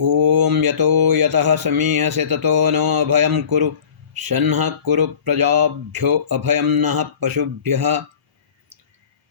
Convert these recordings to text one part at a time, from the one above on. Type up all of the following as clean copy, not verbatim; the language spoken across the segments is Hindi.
ओम यतो यतः समीहसे ततो नो अभयं कुरु शन्नः कुरु प्रजाभ्यो अभयं नः पशुभ्यः।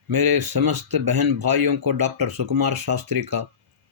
मेरे समस्त बहन भाइयों को डॉक्टर सुकुमार शास्त्री का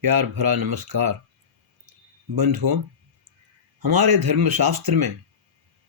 प्यार भरा नमस्कार। बंधुओं, हमारे धर्मशास्त्र में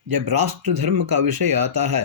जब राष्ट्र धर्म का विषय आता है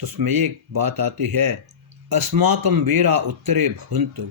तो उसमें एक बात आती है, अस्माकं वीरा उत्तरे भवन्तु,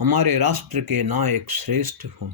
हमारे राष्ट्र के नायक श्रेष्ठ हों।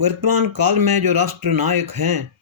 वर्तमान काल में जो राष्ट्र नायक हैं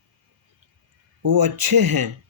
वो अच्छे हैं।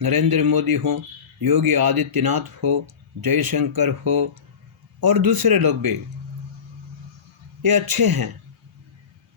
नरेंद्र मोदी हो, योगी आदित्यनाथ हो, जयशंकर हो और दूसरे लोग भी, ये अच्छे हैं,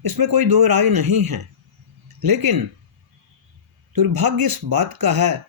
इसमें कोई दो राय नहीं है। लेकिन दुर्भाग्य इस बात का है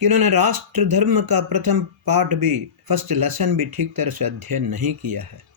कि उन्होंने राष्ट्र धर्म का प्रथम पाठ भी, फर्स्ट लेसन भी ठीक तरह से अध्ययन नहीं किया है।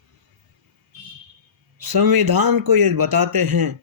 संविधान को ये बताते हैं,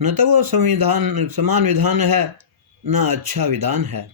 न तो वो संविधान समान विधान है न अच्छा विधान है।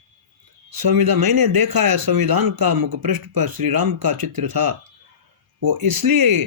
संविधान मैंने देखा है, संविधान का मुखपृष्ठ पर श्री राम का चित्र था। वो इसलिए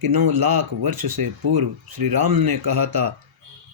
कि 9 लाख वर्ष से पूर्व श्री राम ने कहा था,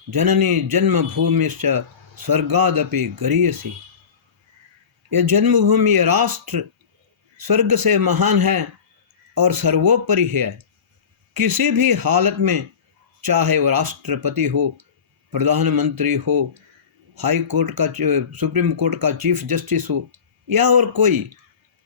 जननी जन्मभूमिश्च स्वर्गादपि गरीयसी। यह जन्मभूमि, यह राष्ट्र स्वर्ग से महान है और सर्वोपरि है। किसी भी हालत में, चाहे वो राष्ट्रपति हो, प्रधानमंत्री हो, हाई कोर्ट का, सुप्रीम कोर्ट का चीफ जस्टिस हो या और कोई,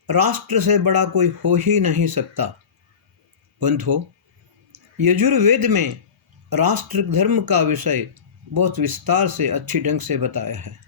राष्ट्र से बड़ा कोई हो ही नहीं सकता। बंधुओं, यजुर्वेद में राष्ट्र धर्म का विषय बहुत विस्तार से, अच्छी ढंग से बताया है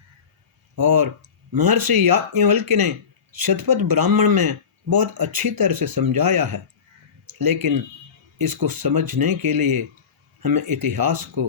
और महर्षि याज्ञवल्क्य ने शतपथ ब्राह्मण में बहुत अच्छी तरह से समझाया है। लेकिन इसको समझने के लिए हमें इतिहास को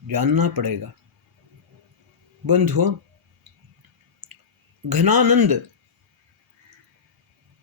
जानना पड़ेगा। बंधुओं, घनानंद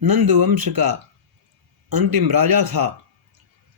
नंद वंश का अंतिम राजा था।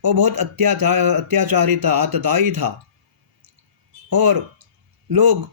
वो बहुत अत्याचारी था, आतताई था और लोग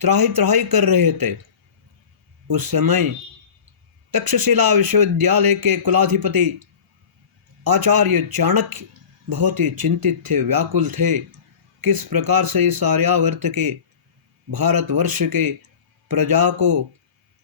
त्राही त्राही कर रहे थे। उस समय तक्षशिला विश्वविद्यालय के कुलाधिपति आचार्य चाणक्य बहुत ही चिंतित थे, व्याकुल थे, किस प्रकार से इस आर्यावर्त के, भारतवर्ष के प्रजा को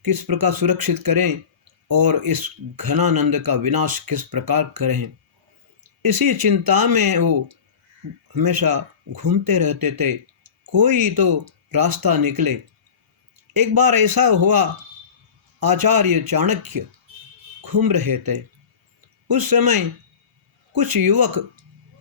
किस प्रकार सुरक्षित करें और इस घनानंद का विनाश किस प्रकार करें। इसी चिंता में वो हमेशा घूमते रहते थे, कोई तो रास्ता निकले। एक बार ऐसा हुआ, आचार्य चाणक्य घूम रहे थे। उस समय कुछ युवक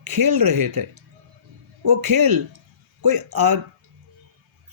खेल रहे थे। वो खेल कोई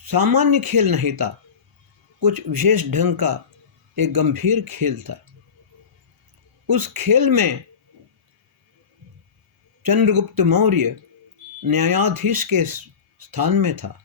सामान्य खेल नहीं था, कुछ विशेष ढंग का एक गंभीर खेल था। उस खेल में चंद्रगुप्त मौर्य न्यायाधीश के स्थान में था,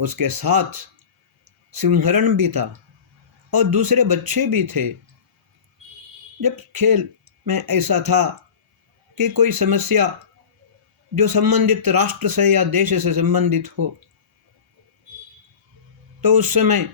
उसके साथ सिंहरण भी था और दूसरे बच्चे भी थे। जब खेल में ऐसा था कि कोई समस्या जो संबंधित राष्ट्र से या देश से संबंधित हो, तो उस समय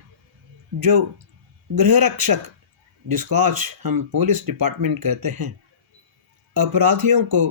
जो गृह रक्षक, जिसको आज हम पुलिस डिपार्टमेंट कहते हैं, अपराधियों को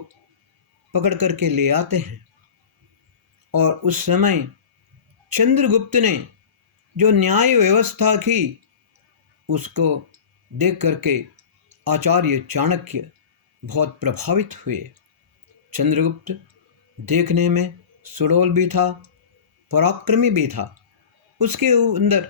पकड़ करके ले आते हैं। और उस समय चंद्रगुप्त ने जो न्याय व्यवस्था की, उसको देख करके आचार्य चाणक्य बहुत प्रभावित हुए। चंद्रगुप्त देखने में सुडौल भी था, पराक्रमी भी था। उसके अंदर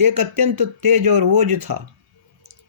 एक अत्यंत तेज और ओज था।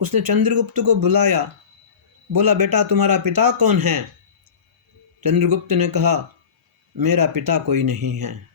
उसने चंद्रगुप्त को बुलाया, बोला, बेटा तुम्हारा पिता कौन है? चंद्रगुप्त ने कहा, मेरा पिता कोई नहीं है,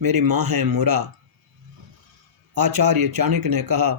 मेरी माँ है मुरा। आचार्य चाणक्य ने कहा,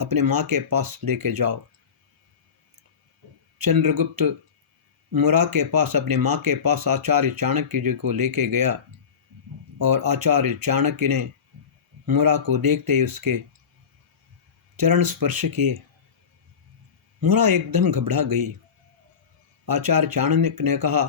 अपने माँ के पास लेके जाओ। चंद्रगुप्त मुरा के पास, अपनी माँ के पास आचार्य चाणक्य जी को लेके गया और आचार्य चाणक्य ने मुरा को देखते ही उसके चरण स्पर्श किए। मुरा एकदम घबरा गई। आचार्य चाणक्य ने कहा,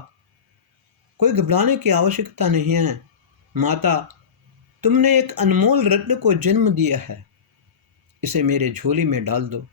कोई घबराने की आवश्यकता नहीं है माता, तुमने एक अनमोल रत्न को जन्म दिया है, इसे मेरे झोली में डाल दो,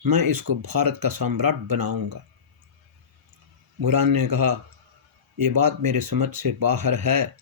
मैं इसको भारत का सम्राट बनाऊंगा। मुरा ने कहा, ये बात मेरे समझ से बाहर है।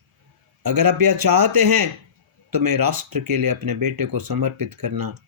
अगर आप यह चाहते हैं तो मैं राष्ट्र के लिए अपने बेटे को समर्पित करना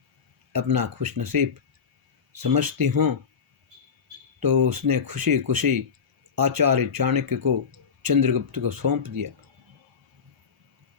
अपना खुशनसीब समझती हूँ। तो उसने खुशी खुशी आचार्य चाणक्य को चंद्रगुप्त को सौंप दिया।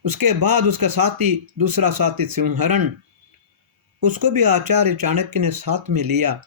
उसके बाद उसका साथी, दूसरा साथी सिंहरण, उसको भी आचार्य चाणक्य ने साथ में लिया।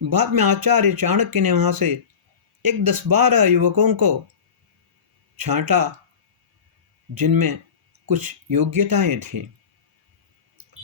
बाद में आचार्य चाणक्य ने वहाँ से एक 10-12 युवकों को छांटा जिनमें कुछ योग्यताएं थीं।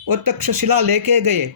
वो तक्षशिला लेके गए।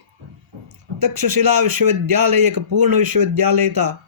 तक्षशिला विश्वविद्यालय एक पूर्ण विश्वविद्यालय था।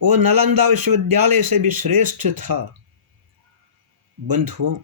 वो नालंदा विश्वविद्यालय से भी श्रेष्ठ था। बंधुओं,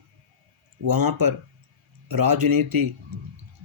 वहाँ पर राजनीति,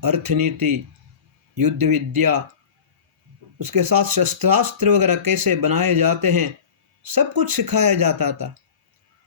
अर्थनीति, युद्ध विद्या, उसके साथ शस्त्रास्त्र वगैरह कैसे बनाए जाते हैं, सब कुछ सिखाया जाता था।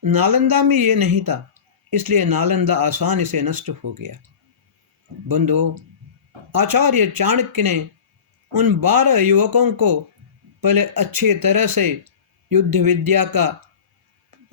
नालंदा में ये नहीं था, इसलिए नालंदा आसानी से नष्ट हो गया। बंधुओं, आचार्य चाणक्य ने उन 12 युवकों को पहले अच्छी तरह से युद्ध विद्या का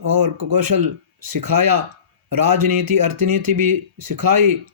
और कौशल सिखाया, राजनीति अर्थनीति भी सिखाई।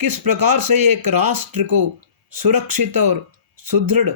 किस प्रकार से एक राष्ट्र को सुरक्षित और सुदृढ़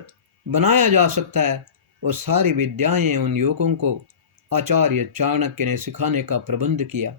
बनाया जा सकता है, वो सारी विद्याएं उन युवकों को आचार्य चाणक्य ने सिखाने का प्रबंध किया।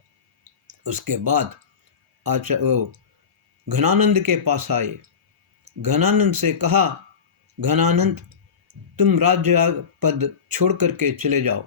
उसके बाद घनानंद के पास आए। घनानंद से कहा, घनानंद, तुम राज्य पद छोड़ करके चले जाओ,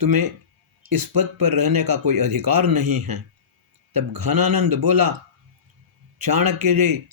तुम्हें इस पद पर रहने का कोई अधिकार नहीं है। तब घनानंद बोला, चाणक्य जी,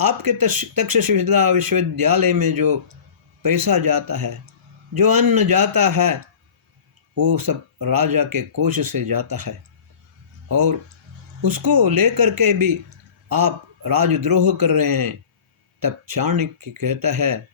आपके तक्षशिला विश्वविद्यालय में जो पैसा जाता है, जो अन्न जाता है, वो सब राजा के कोष से जाता है, और उसको लेकर के भी आप राजद्रोह कर रहे हैं। तब चाणक्य कहता है,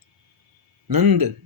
नंद,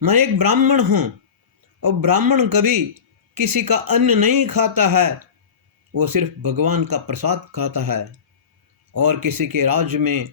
मैं एक ब्राह्मण हूँ, और ब्राह्मण कभी किसी का अन्न नहीं खाता है, वो सिर्फ भगवान का प्रसाद खाता है, और किसी के राज्य में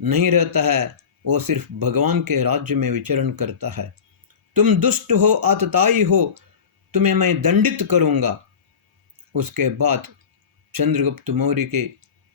नहीं रहता है, वो सिर्फ भगवान के राज्य में विचरण करता है। तुम दुष्ट हो, आतताई हो, तुम्हें मैं दंडित करूँगा। उसके बाद चंद्रगुप्त मौर्य के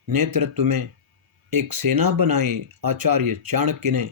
नेतृत्व में एक सेना बनाई आचार्य चाणक्य ने,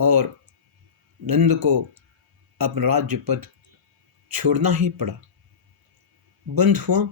और नंद को अपना राज्य पद छोड़ना ही पड़ा। बंधुओं,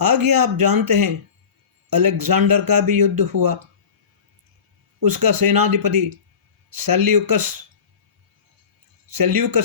आगे आप जानते हैं अलेक्जेंडर का भी युद्ध हुआ। उसका सेनाधिपति सेल्यूकस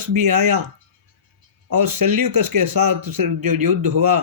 भी आया, और सेल्यूकस के साथ जो युद्ध हुआ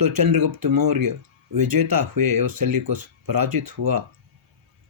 तो चंद्रगुप्त मौर्य विजेता हुए और सेल्यूकस पराजित हुआ।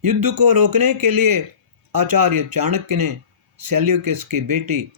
युद्ध को रोकने के लिए आचार्य चाणक्य ने सेल्यूकस की बेटी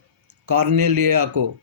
कार्नेलिया को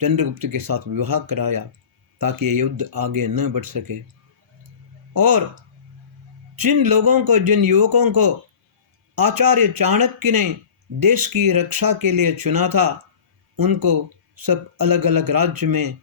चंद्रगुप्त के साथ विवाह कराया, ताकि ये युद्ध आगे न बढ़ सके। और जिन लोगों को, जिन युवकों को आचार्य चाणक्य ने देश की रक्षा के लिए चुना था, उनको सब अलग अलग राज्य में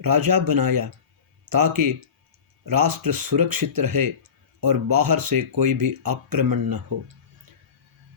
राजा बनाया, ताकि राष्ट्र सुरक्षित रहे और बाहर से कोई भी आक्रमण न हो।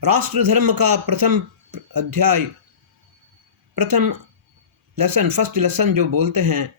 राष्ट्र धर्म का प्रथम अध्याय, प्रथम लेसन, फर्स्ट लेसन जो बोलते हैं,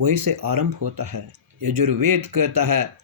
वही से आरंभ होता है। यजुर्वेद कहता है,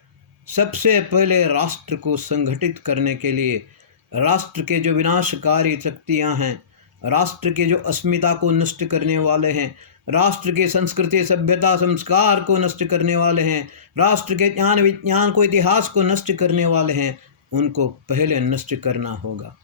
सबसे पहले राष्ट्र को संगठित करने के लिए, राष्ट्र के जो विनाशकारी शक्तियां हैं, राष्ट्र के जो अस्मिता को नष्ट करने वाले हैं, राष्ट्र के संस्कृति सभ्यता संस्कार को नष्ट करने वाले हैं, राष्ट्र के ज्ञान विज्ञान को, इतिहास को नष्ट करने वाले हैं, उनको पहले नष्ट करना होगा,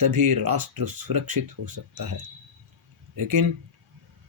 तभी राष्ट्र सुरक्षित हो सकता है। लेकिन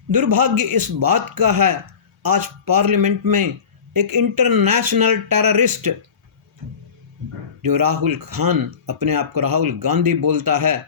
दुर्भाग्य इस बात का है, आज पार्लियामेंट में एक इंटरनेशनल टेररिस्ट जो राहुल खान, अपने आप को राहुल गांधी बोलता है,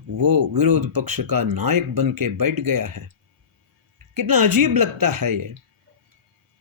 वो विरोध पक्ष का नायक बन के बैठ गया है। कितना अजीब लगता है ये।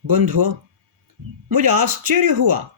बंधुओं, मुझे आश्चर्य हुआ,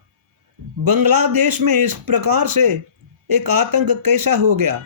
बांग्लादेश में इस प्रकार से एक आतंक कैसा हो गया,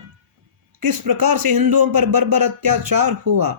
किस प्रकार से हिंदुओं पर बर्बर अत्याचार हुआ,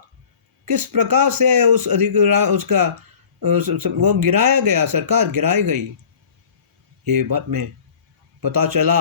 किस प्रकार से उसका वो गिराया गया, सरकार गिराई गई। ये बात में पता चला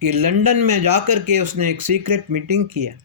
कि लंदन में जाकर के उसने एक सीक्रेट मीटिंग किया,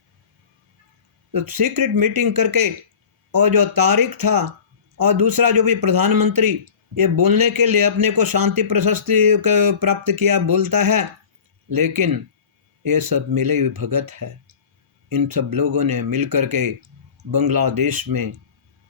तो सीक्रेट मीटिंग करके, और जो तारिक था और दूसरा जो भी प्रधानमंत्री, ये बोलने के लिए अपने को शांति प्रशस्ति प्राप्त किया बोलता है, लेकिन ये सब मिले हुए भगत है। इन सब लोगों ने मिलकर के बांग्लादेश में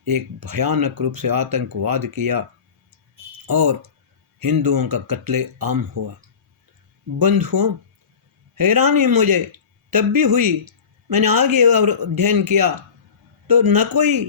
एक भयानक रूप से आतंकवाद किया और हिंदुओं का कत्ले आम हुआ। बंधुओं, हैरानी मुझे तब भी हुई, मैंने आगे और अध्ययन किया तो न कोई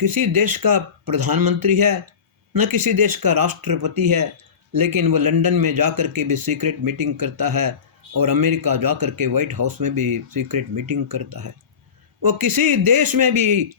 किसी देश का प्रधानमंत्री है, न किसी देश का राष्ट्रपति है, लेकिन वो लंदन में जा कर के भी सीक्रेट मीटिंग करता है और अमेरिका जा कर के वाइट हाउस में भी सीक्रेट मीटिंग करता है। वो किसी देश में भी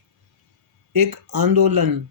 एक आंदोलन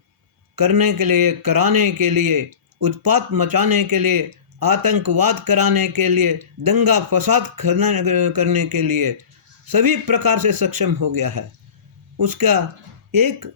करने के लिए, कराने के लिए, उत्पात मचाने के लिए, आतंकवाद कराने के लिए, दंगा फसाद करने के लिए सभी प्रकार से सक्षम हो गया है। उसका एक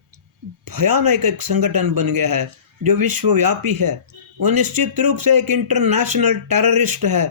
भयानक एक संगठन बन गया है जो विश्वव्यापी है। वो निश्चित रूप से एक इंटरनेशनल टेररिस्ट है।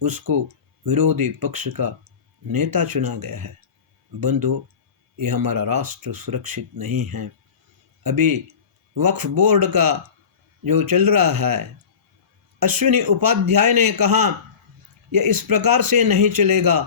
उसको विरोधी पक्ष का नेता चुना गया है। बंधु, ये हमारा राष्ट्र सुरक्षित नहीं है। अभी वक्फ बोर्ड का जो चल रहा है, अश्विनी उपाध्याय ने कहा यह इस प्रकार से नहीं चलेगा,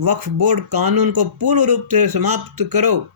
वक्फ बोर्ड कानून को पूर्ण रूप से समाप्त करो,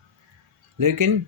लेकिन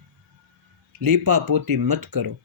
लीपा पोती मत करो,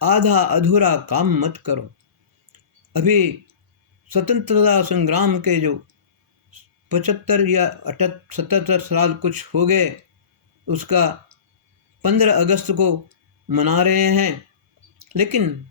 आधा अधूरा काम मत करो। अभी स्वतंत्रता संग्राम के जो 75 या 77 साल कुछ हो गए, उसका 15 अगस्त को मना रहे हैं, लेकिन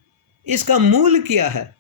इसका मूल क्या है?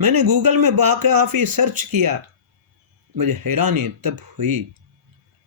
मैंने गूगल में काफ़ी सर्च किया, मुझे हैरानी तब हुई।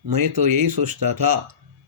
मैं तो यही सोचता था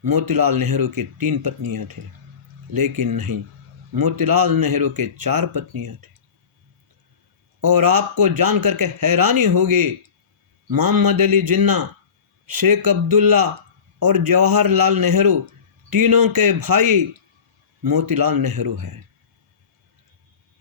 मोतीलाल नेहरू की 3 पत्नियां थी, लेकिन नहीं, मोतीलाल नेहरू के 4 पत्नियां थी। और आपको जान करके हैरानी होगी, मोहम्मद अली जिन्ना, शेख अब्दुल्ला और जवाहरलाल नेहरू तीनों के भाई मोतीलाल नेहरू है।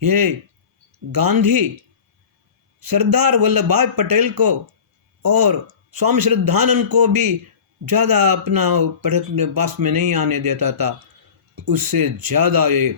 ये गांधी सरदार वल्लभ भाई पटेल को और स्वामी श्रद्धानंद को भी ज़्यादा अपना पढ़ने पास में नहीं आने देता था। उससे ज़्यादा ये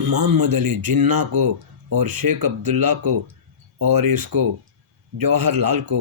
मोहम्मद अली जिन्ना को और शेख अब्दुल्ला को और इसको जवाहरलाल को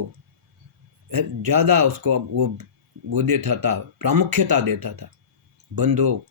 ज़्यादा उसको वो देता था, प्रामुख्यता देता था। बंधु,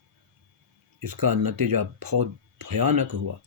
इसका नतीजा बहुत भयानक हुआ।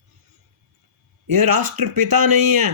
यह राष्ट्रपिता नहीं है,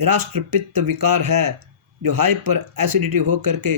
राष्ट्रपित्त विकार है, जो हाइपर एसिडिटी हो करके,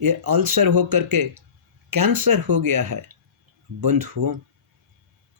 ये अल्सर हो करके कैंसर हो गया है। बंधुओं,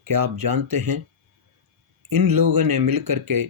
क्या आप जानते हैं, इन लोगों ने मिलकर के,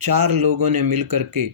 4 लोगों ने मिलकर के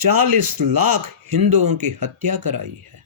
40 लाख हिंदुओं की हत्या कराई है।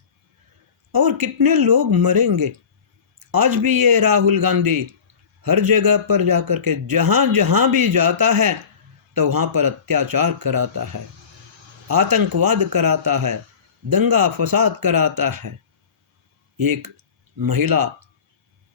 और कितने लोग मरेंगे। आज भी ये राहुल गांधी हर जगह पर जाकर के जहाँ जहाँ भी जाता है तो वहाँ पर अत्याचार कराता है, आतंकवाद कराता है, दंगा फसाद कराता है। एक महिला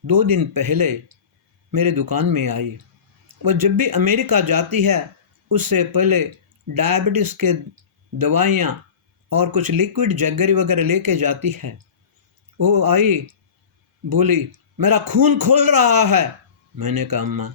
2 दिन पहले मेरे दुकान में आई। वह जब भी अमेरिका जाती है उससे पहले डायबिटीज़ के दवाइयाँ और कुछ लिक्विड जगरी वगैरह लेके जाती है। वो आई, बोली मेरा खून खोल रहा है। मैंने कहा अम्मा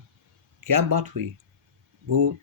क्या बात हुई? वो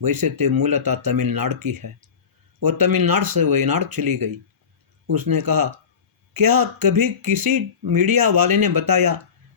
वैसे तो मूलतः तमिलनाडु की है, वो तमिलनाडु से वयनाड चली गई। उसने कहा क्या कभी किसी मीडिया वाले ने बताया,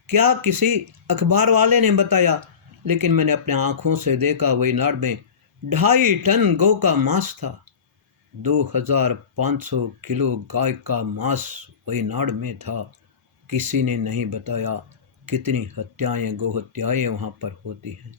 क्या किसी अखबार वाले ने बताया? लेकिन मैंने अपने आँखों से देखा, वयनाड में 2.5 टन गौ का मांस था। 2500 किलो गाय का मांस वयनाड में था। किसी ने नहीं बताया कितनी हत्याएं, गौ हत्याएं वहाँ पर होती हैं।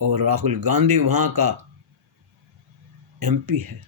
और राहुल गांधी वहाँ का एमपी है,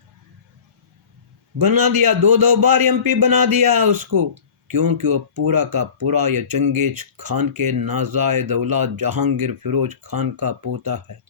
बना दिया, 2 बार एमपी बना दिया उसको, क्योंकि वो पूरा का पूरा ये चंगेज खान के नाजायद औलाद जहांगीर फिरोज खान का पोता है।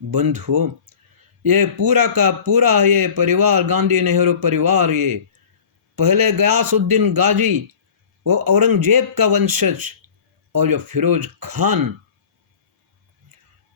बंधुओं, ये पूरा का पूरा ये परिवार, गांधी नेहरू परिवार, ये पहले गयासुद्दीन गाजी वो औरंगजेब का वंशज, और जो फिरोज खान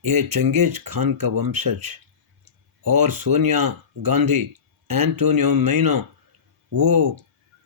ये चंगेज खान का वंशज, और सोनिया गांधी, एंटोनियो मैनो वो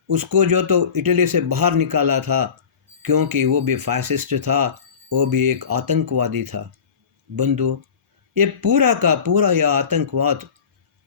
उसको जो तो इटली से बाहर निकाला था, क्योंकि वो भी फैसिस्ट था, वो भी एक आतंकवादी था। बंधु, ये पूरा का पूरा यह आतंकवाद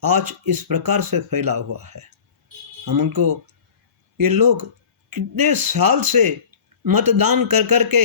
आज इस प्रकार से फैला हुआ है। हम उनको, ये लोग कितने साल से मतदान कर कर के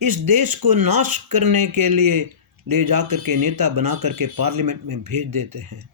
इस देश को नाश करने के लिए ले जा कर के नेता बना कर के पार्लियामेंट में भेज देते हैं,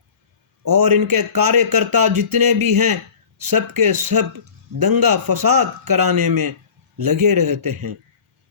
और इनके कार्यकर्ता जितने भी हैं सबके सब दंगा फसाद कराने में लगे रहते हैं।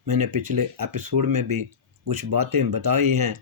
मैंने पिछले एपिसोड में भी कुछ बातें बताई हैं।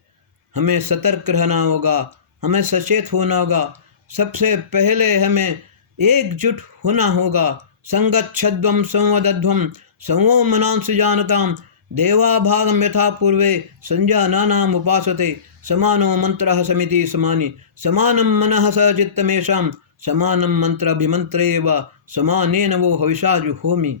हमें सतर्क रहना होगा, हमें सचेत होना होगा। सबसे पहले हमें एकजुट होना होगा। संगच्छध्वं संवदध्वं समो मनांसि जानताम देवाभागं यथा पूर्वे संजानानाम उपासते समानो मंत्रः समिति समानि समानं मनः स चित्तमेषां समानं मंत्राभिमंत्रेव समानेन वो हविषा जुहोमि।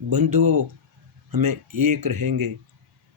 बंधुओं, हमें एक रहेंगे,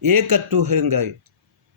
एकत्व होंगे,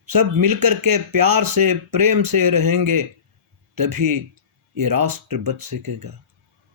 सब मिलकर के प्यार से प्रेम से रहेंगे, तभी ये राष्ट्र बच सकेगा।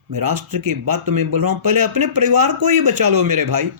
मैं राष्ट्र की बात तुम्हें बोल रहा हूँ, पहले अपने परिवार को ही बचा लो मेरे भाई।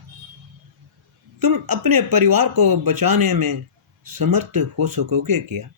तुम अपने परिवार को बचाने में समर्थ हो सकोगे क्या?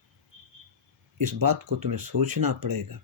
इस बात को तुम्हें सोचना पड़ेगा।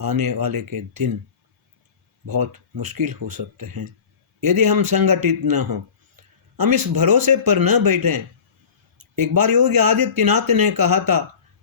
आने वाले के दिन बहुत मुश्किल हो सकते हैं यदि हम संगठित न हों। हम इस भरोसे पर न बैठें। एक बार योगी आदित्यनाथ ने कहा था,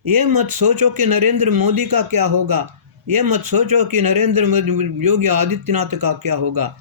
ये मत सोचो कि नरेंद्र मोदी का क्या होगा, ये मत सोचो कि योगी आदित्यनाथ का क्या होगा,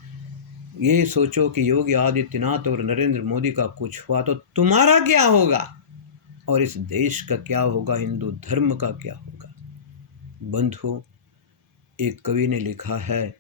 ये सोचो कि योगी आदित्यनाथ और नरेंद्र मोदी का कुछ हुआ तो तुम्हारा क्या होगा, और इस देश का क्या होगा, हिंदू धर्म का क्या होगा। बंधु, एक कवि ने लिखा है,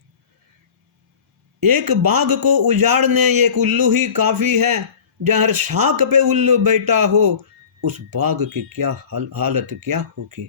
एक बाग को उजाड़ने एक उल्लू ही काफ़ी है, जहाँ हर शाख पे उल्लू बैठा हो उस बाग की क्या हालत क्या होगी।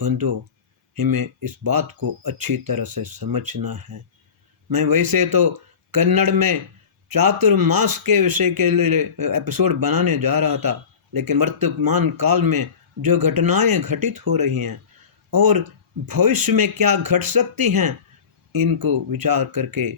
बंधु, हमें इस बात को अच्छी तरह से समझना है। मैं वैसे तो कन्नड़ में चातुर्मास के विषय के लिए एपिसोड बनाने जा रहा था, लेकिन वर्तमान काल में जो घटनाएं घटित हो रही हैं और भविष्य में क्या घट सकती हैं, इनको विचार करके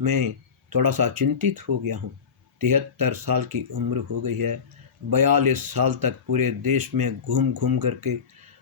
मैं थोड़ा सा चिंतित हो गया हूँ। 73 साल की उम्र हो गई है। 42 साल तक पूरे देश में घूम घूम करके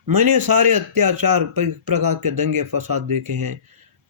मैंने सारे अत्याचार प्रकार के दंगे फसाद देखे हैं।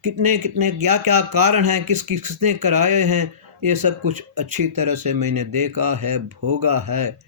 कितने कितने क्या क्या कारण हैं, किसने कराए हैं, ये सब कुछ अच्छी तरह से मैंने देखा है, भोगा है।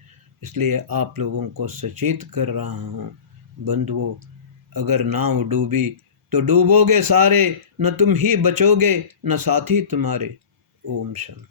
इसलिए आप लोगों को सचेत कर रहा हूँ। बंधुओं, अगर नाव डूबी तो डूबोगे सारे, न तुम ही बचोगे न साथी तुम्हारे। ओम शांति।